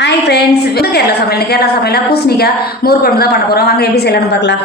Hi friends, இது கேரளா சமையல் பூசணிக்காய் மோர் குழம்பு தான் பண்ண போகிறோம். வாங்க எப்படி செய்யலாம்னு பார்க்கலாம்.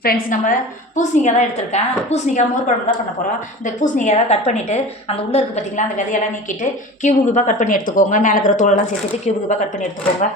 ஃப்ரெண்ட்ஸ், நம்ம பூசணிக்காய் தான் எடுத்திருக்கேன். பூசணிக்காய் மோர் குழம்பு தான் பண்ண போகிறோம். இந்த பூசணிக்காய் கட் பண்ணிவிட்டு அந்த உள்ளே இருக்குது பார்த்திங்களா, அந்த விதையெல்லாம் நீக்கிட்டு கியூபுக்கு கட் பண்ணி எடுத்துக்கோங்க. மேலே இருக்கிற தோலெல்லாம் சேர்த்துட்டு கியூபுக்கு கட் பண்ணி எடுத்துக்கோங்க.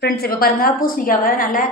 ஃப்ரெண்ட்ஸ், இப்போ பாருங்கள், பூசணிக்காவை நல்லா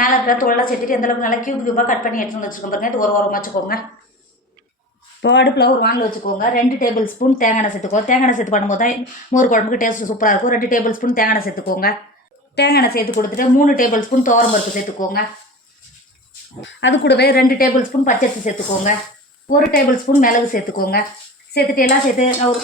மேலே இருக்கிற தோலெல்லாம் சேர்த்துட்டு எந்தளவுக்கு நல்லா கியூபுக்கு கட் பண்ணி எடுத்துகிட்டு வச்சுக்கோங்க. பாருங்கள், இது ஒரு வாரமாக வச்சுக்கோங்க. இப்போ அடுப்பில் ஒரு வானல் வச்சுக்கோங்க. 2 டேபிள் ஸ்பூன் தேங்காய் எண்ணெய் சேர்த்துக்கோங்க. தேங்காய் எண்ணெய் சேர்த்து பண்ணும்போது தான் மோர் குழம்புக்கு டேஸ்ட்டு சூப்பராக இருக்கும். 2 டேபிள் ஸ்பூன் தேங்காய் எண்ணெய் சேர்த்துக்கோங்க. தேங்காய் எண்ணெய் சேர்த்து கொடுத்துட்டு 3 டேபிள் ஸ்பூன் துவரம்பருப்பு சேர்த்துக்கோங்க. அது கூடவே 2 டேபிள் ஸ்பூன் பச்சரிசி சேர்த்துக்கோங்க. 1 டேபிள் ஸ்பூன் மிளகு சேர்த்துக்கோங்க. சேர்த்துட்டு எல்லாம் சேர்த்து ஒரு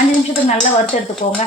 5 நிமிஷத்துக்கு நல்லா வறுத்து எடுத்துக்கோங்க.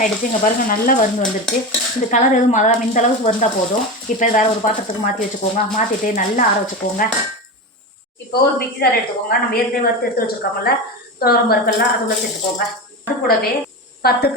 ஆகிடுச்சு. இங்கே பாருங்கள், நல்லா வறுந்து வந்துடுச்சு. இந்த கலர் எதுவும் மாறாமல் இந்த அளவுக்கு வந்தால் போதும். இப்போ வேறு ஒரு பாத்திரத்துக்கு மாற்றி வச்சுக்கோங்க. மாற்றிட்டு நல்லா ஆற வச்சுக்கோங்க. இப்போ ஒரு மிக்ஸி ஜார் எடுத்துக்கோங்க. நம்ம ஏற்கனவே வறுத்து எடுத்து வச்சுருக்கோம்ல துவரம் பருப்பெல்லாம் அது கூட சேர்த்துக்கோங்க. அது கூடவே 10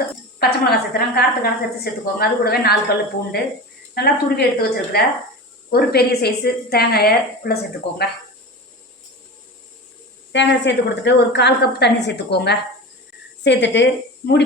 பச்சை மிளகாய் சேர்த்துறேன். காரத்துக்கான சேர்த்துக்கோங்க. அது கூடவே 4 பல் பூண்டு நல்லா துருவி எடுத்து வச்சுருக்கிற ஒரு பெரிய சைஸு தேங்காயை உள்ளே சேர்த்துக்கோங்க. தேங்காயை சேர்த்து கொடுத்துட்டு ஒரு 1/4 கப் தண்ணி சேர்த்துக்கோங்க. சேர்த்துட்டு மூடி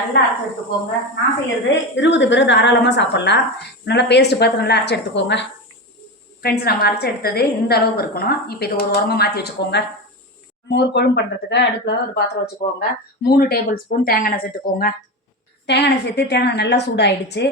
நல்லா அரைச்சி எடுத்துக்கோங்க. நான் செய்கிறது 20 பேர் தாராளமாக சாப்பிட்லாம். நல்லா பேஸ்ட்டு பார்த்து நல்லா அரைச்சி எடுத்துக்கோங்க. ஃப்ரெண்ட்ஸ், நம்ம அரைச்சி எடுத்தது இந்த அளவுக்கு இருக்கணும். இப்போ இது ஒரு உரமாக மாற்றி வச்சுக்கோங்க. மோர் குழம்பு பண்ணுறதுக்கு அடுப்பில் ஒரு பாத்திரம் வச்சுக்கோங்க. 3 டேபிள் ஸ்பூன் தேங்காய் எண்ணெய் சேர்த்துக்கோங்க. தேங்காய் எண்ணெய் சேர்த்து தேங்காய் நல்லா சூடாகிடுச்சு.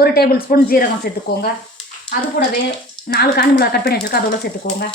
1 டேபிள் ஸ்பூன் ஜீரகம் சேர்த்துக்கோங்க. அது கூடவே 4 காஞ்ச மிளகாய் கட் பண்ணி வச்சுருக்கோம், அதோட சேர்த்துக்கோங்க.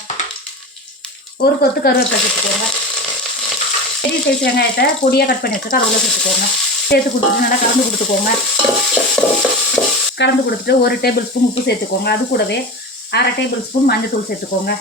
ஒரு கொத்து கருவேப்பிலை சேர்த்துக்கோங்க. பெரிய சைஸ் வெங்காயத்தை பொடியாக கட் பண்ணி வச்சுருக்கோம், அதோட சேர்த்துக்கோங்க. சேர்த்து கொடுத்துட்டு நல்லா கலந்து கொடுத்துக்கோங்க. கலந்து கொடுத்துட்டு 1 டேபிள் ஸ்பூன் உப்பு சேர்த்துக்கோங்க. அது கூடவே 1/2 டேபிள் ஸ்பூன் மஞ்சள் சேர்த்துக்கோங்க.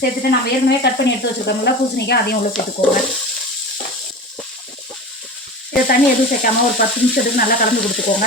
சேர்த்துட்டு நம்ம ஏற்கனவே கட் பண்ணி எடுத்து வச்சுருக்கோம்ல பூசணிக்காய், அதையும் உள்ள சேர்த்துக்கோங்க. இதை தண்ணி எதுவும் சேர்க்காம ஒரு 10 நிமிஷத்துக்கு நல்லா கலந்து கொடுத்துக்கோங்க.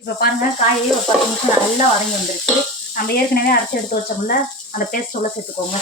இப்போ பாருங்கள், காயே ஒரு 10 நிமிஷம் நல்லா வதங்கி வந்துருச்சு. நம்ம ஏற்கனவே அரைச்சி எடுத்து வச்சோம்ல அந்த பேஸ்ட் உள்ள சேர்த்துக்கோங்க.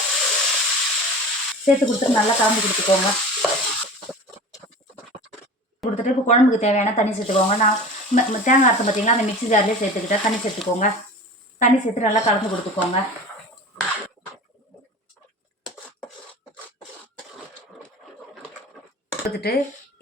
சேர்த்து கொடுத்துட்டு நல்லா கலந்து கொடுத்துக்கோங்க. கொடுத்துட்டு இப்போ குழம்புக்கு தேவையான தண்ணி சேர்த்துக்கோங்க. நான் தேங்காய் அரைத்து பார்த்தீங்களா, அந்த மிக்ஸி ஜார்லேயே சேர்த்துக்கிட்டேன். தண்ணி சேர்த்துக்கோங்க. தண்ணி சேர்த்து நல்லா கலந்து கொடுத்துக்கோங்க. கொடுத்துட்டு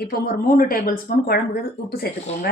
இப்போ ஒரு 3 டேபிள் ஸ்பூன் குழம்புக்கு உப்பு சேர்த்துக்கோங்க.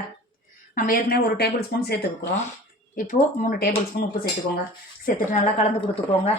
நம்ம ஏற்கனவே 1 டேபிள் ஸ்பூன் சேர்த்துக்கிறோம். இப்போது 3 டேபிள் ஸ்பூன் உப்பு சேர்த்துக்கோங்க. சேர்த்துட்டு நல்லா கலந்து கொடுத்துக்கோங்க.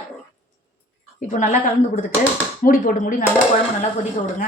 இப்போ நல்லா கலந்து கொடுத்துட்டு மூடி நல்லா குழம்பு நல்லா கொதிக்க விடுங்க.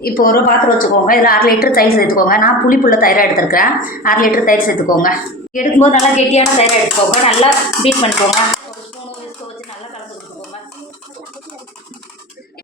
இப்போ ஒரு பாத்திரம் வச்சுக்கோங்க. இதில் 1/2 லிட்டர் தயிர் சேர்த்துக்கோங்க. நான் புளிப்புள்ள தயிராக எடுத்துருக்கிறேன். 1/2 லிட்டர் தயிர் சேர்த்துக்கோங்க. எடுக்கும்போது நல்லா கெட்டியான தயிராக எடுத்துக்கோங்க. நல்லா பீட் பண்ணிக்கோங்க. ஒரு ஸ்பூனு விஸ்க வச்சு நல்லா கலந்து கொடுத்துக்கோங்க.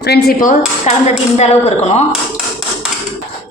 ஃப்ரெண்ட்ஸ், இப்போது கலந்தது இந்த அளவுக்கு இருக்கணும்.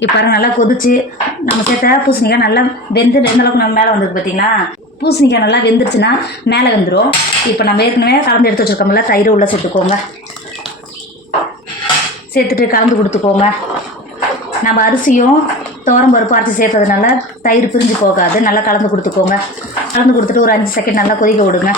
இப்போ நல்லா கொதிச்சு நம்ம சேர்த்த பூசணிக்காய் நல்லா வெந்து எந்த அளவுக்கு நம்ம மேலே வந்துருக்கு பார்த்தீங்களா. பூசணிக்காய் நல்லா வெந்துருச்சுன்னா மேலே வந்துடும். இப்போ நம்ம ஏற்கனவே கலந்து எடுத்து வச்சுருக்கோம்ல தயிர் உள்ளே சேர்த்துக்கோங்க. சேர்த்துட்டு கலந்து கொடுத்துக்கோங்க. நம்ம அரிசியும் துவரம் பருப்பு அரைச்சி சேர்த்ததுனால தயிர் பிரிஞ்சு போகாது. நல்லா கலந்து கொடுத்துக்கோங்க. கலந்து கொடுத்துட்டு ஒரு 5 செகண்ட் நல்லா கொதிக்க விடுங்க.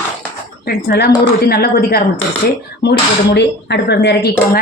ஃப்ரெண்ட்ஸ், நல்லா மோர் ஊற்றி நல்லா கொதிக்க ஆரம்பிச்சிருச்சு. மூடி அடுப்பில் இருந்து இறக்கிக்கோங்க.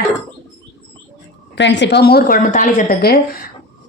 ஃப்ரெண்ட்ஸ், இப்போ மோர் குழம்பு தாளிக்கிறதுக்கு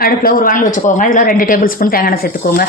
அடுப்பில் ஒரு வானல் வச்சுக்கோங்க. இதில் 2 டேபிள் ஸ்பூன் தேங்காய் எண்ணெய் சேர்த்துக்கோங்க.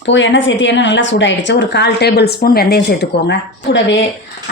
இப்போது எண்ணெய் சேர்த்து எண்ணெய் நல்லா சூடாகிடுச்சு. ஒரு 1/4 டேபிள் ஸ்பூன் வெந்தயம் சேர்த்துக்கோங்க. கூடவே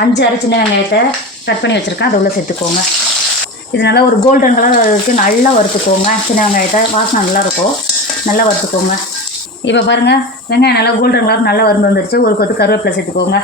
5 சின்ன வெங்காயத்தை கட் பண்ணி வச்சுருக்கேன், அதை உள்ள சேர்த்துக்கோங்க. இது நல்லா ஒரு கோல்டன் கலர் வரைக்கும் நல்லா வறுத்துக்கோங்க. சின்ன வெங்காயத்தை வாசனை நல்லாயிருக்கும், நல்லா வறுத்துக்கோங்க. இப்போ பாருங்கள், வெங்காயம் நல்லா கோல்டன் கலர் நல்லா வந்துருச்சு. ஒரு கொத்து கருவேப்பிலை சேர்த்துக்கோங்க.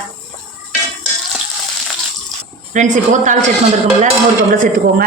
ஃப்ரெண்ட்ஸ், இப்போது தாளிச்சு எடுத்து வந்துருக்கோம்ல மோர் குழம்புல சேர்த்துக்கோங்க.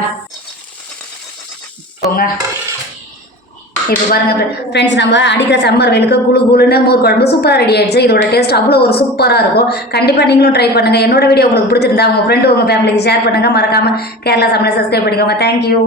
இப்போ பாருங்கள் ஃப்ரெண்ட்ஸ், நம்ம அடிக்கிற சம்மர் வெயிலுக்கு குளுன்னு மோர் குழம்பு சூப்பராக ரெடி ஆகிடுச்சு. இதோட டேஸ்ட் அவ்வளோ ஒரு சூப்பராக இருக்கும். கண்டிப்பாக நீங்களும் ட்ரை பண்ணுங்கள். என்னோட வீடியோ உங்களுக்கு பிடிச்சிருந்தா உங்கள் ஃப்ரெண்டு உங்கள் ஃபேமிலிக்கு ஷேர் பண்ணுங்கள். மறக்காமல் கேரளா சமையல் சப்ஸ்கிரைப் பண்ணிக்கோங்க. தேங்க்யூ.